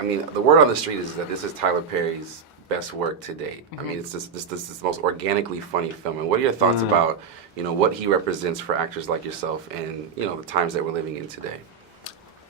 I mean, the word on the street is that this is Tyler Perry's best work to date. I mean, it's this most organically funny film. And what are your thoughts about, what he represents for actors like yourself and, the times that we're living in today?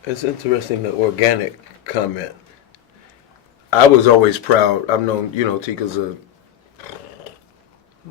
It's interesting, the organic comment. I was always proud. I've known, Tika's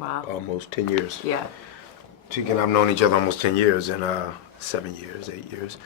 almost 10 years. Yeah. Tika and I've known each other almost 10 years and 7 years, 8 years.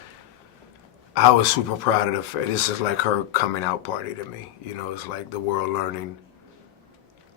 I was super proud of her. This is like her coming out party to me. It's like the world learning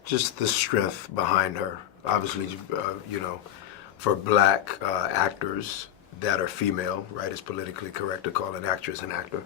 just the strength behind her. Obviously, for black actors that are female, right, it's politically correct to call an actress an actor.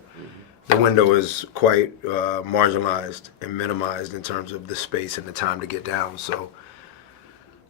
The window is quite marginalized and minimized in terms of the space and the time to get down. So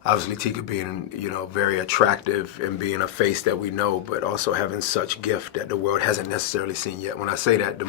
obviously Tika being, very attractive and being a face that we know, but also having such gift that the world hasn't necessarily seen yet. When I say that, the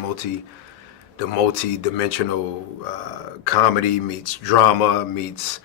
multi-dimensional comedy meets drama meets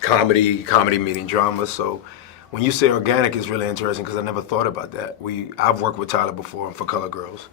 comedy meeting drama. So when you say organic, it's really interesting because I never thought about that. I've worked with Tyler before on For Color Girls,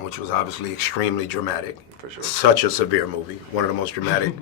which was obviously extremely dramatic. For sure. Such a severe movie, one of the most dramatic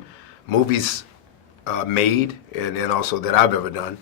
movies made and also that I've ever done.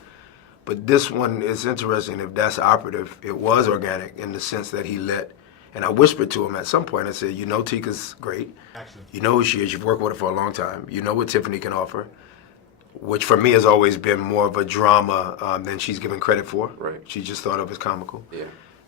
But this one is interesting. If that's operative, it was organic in the sense that he let, and I whispered to him at some point, I said, Tika's great. Excellent. You know who she is. You've worked with her for a long time. You know what Tiffany can offer, which for me has always been more of a drama than she's given credit for. Right. She just thought of as comical. Yeah.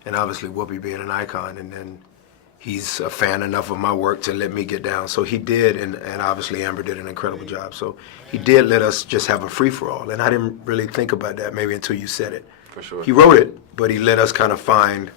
And obviously Whoopi being an icon, and then he's a fan enough of my work to let me get down. So he did, and obviously Amber did an incredible job. So he did let us just have a free-for-all, and I didn't really think about that maybe until you said it. For sure. He wrote it, but he let us kind of find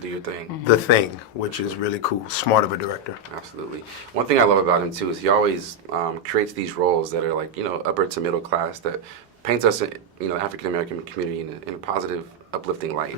do your thing. The thing, which is really cool. Smart of a director. Absolutely. One thing I love about him, too, is he always creates these roles that are like, upper to middle class that paints us, African-American community in a positive, uplifting light.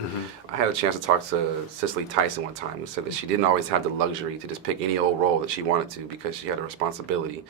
I had a chance to talk to Cicely Tyson one time, who said that she didn't always have the luxury to just pick any old role that she wanted to because she had a responsibility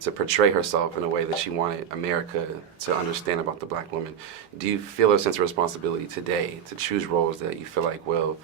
to portray herself in a way that she wanted America to understand about the black woman. Do you feel a sense of responsibility today to choose roles that you feel like will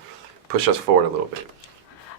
push us forward a little bit?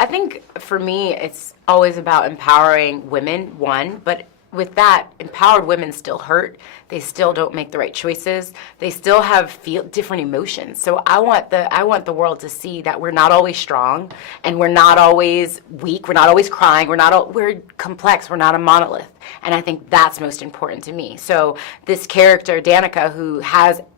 I think for me, it's always about empowering women, one, but with that, empowered women still hurt. They still don't make the right choices. They still feel different emotions. So I want the world to see that we're not always strong, and we're not always weak. We're not always crying. We're complex. We're not a monolith. And I think that's most important to me. So this character, Danica, who has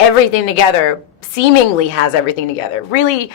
everything together, seemingly has everything together, really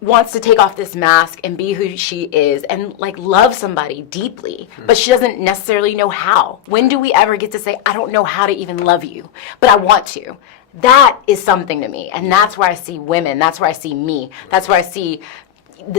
wants to take off this mask and be who she is and love somebody deeply, but she doesn't necessarily know how. When do we ever get to say, I don't know how to even love you, but I want to? That is something to me, and that's where I see women, that's where I see me, that's where I see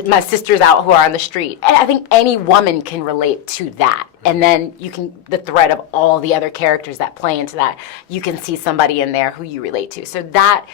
my sisters out who are on the street. And I think any woman can relate to that. And then the thread of all the other characters that play into that, you can see somebody in there who you relate to. So that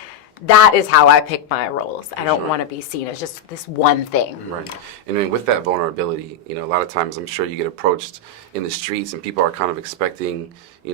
is how I pick my roles. I don't want to be seen as just this one thing. Right. And then with that vulnerability, a lot of times I'm sure you get approached in the streets and people are kind of expecting,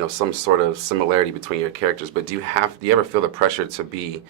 some sort of similarity between your characters. But do you ever feel the pressure to be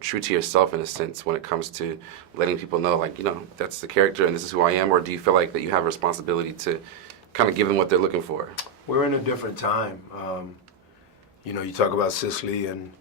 true to yourself in a sense when it comes to letting people know, that's the character and this is who I am? Or do you feel like that you have a responsibility to kind of give them what they're looking for? We're in a different time. You talk about Cicely, and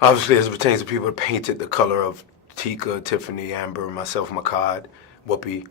obviously, as it pertains to people that painted the color of Tika, Tiffany, Amber, myself, Makad, Whoopi,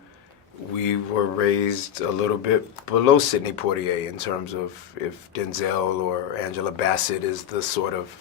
we were raised a little bit below Sidney Poitier in terms of if Denzel or Angela Bassett is the sort of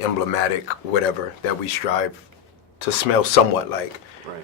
emblematic whatever that we strive to smell somewhat like. Right.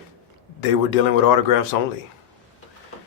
They were dealing with autographs only.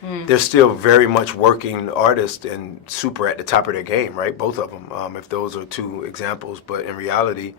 They're still very much working artists and super at the top of their game, right? Both of them, if those are two examples. But in reality,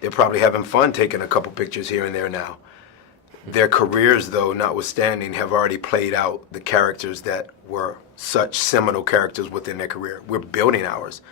they're probably having fun taking a couple pictures here and there now. Their careers, though, notwithstanding, have already played out the characters that were such seminal characters within their career. We're building ours.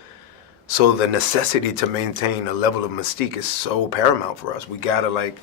So the necessity to maintain a level of mystique is so paramount for us. We gotta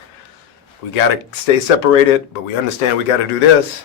stay separated, but we understand we gotta do this.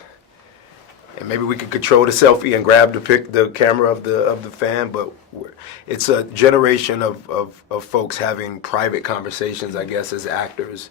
And maybe we could control the selfie and grab the camera of the fan, but it's a generation of folks having private conversations, I guess, as actors,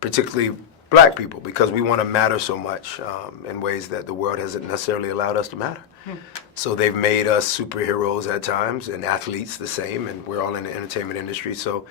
particularly black people, because we want to matter so much in ways that the world hasn't necessarily allowed us to matter. So they've made us superheroes at times, and athletes the same, and we're all in the entertainment industry, so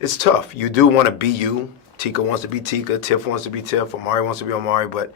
it's tough. You do want to be you. Tika wants to be Tika, Tiff wants to be Tiff, Omari wants to be Omari, but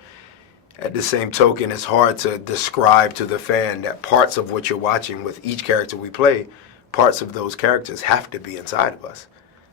at the same token, it's hard to describe to the fan that parts of what you're watching with each character we play, parts of those characters have to be inside of us.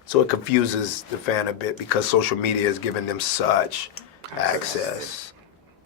So it confuses the fan a bit because social media has given them such access.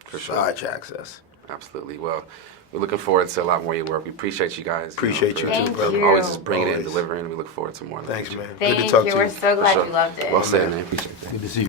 For sure. Such access. Absolutely. Well, we're looking forward to a lot more of your work. We appreciate you guys. Appreciate you for too, Thank brother. you. Always just bringing it and Always. delivering. We look forward to more. in the Thanks, future. man. Good Thank to talk you. to We're you. so For glad sure. you loved it. Well said, man. Appreciate that. Good to see you.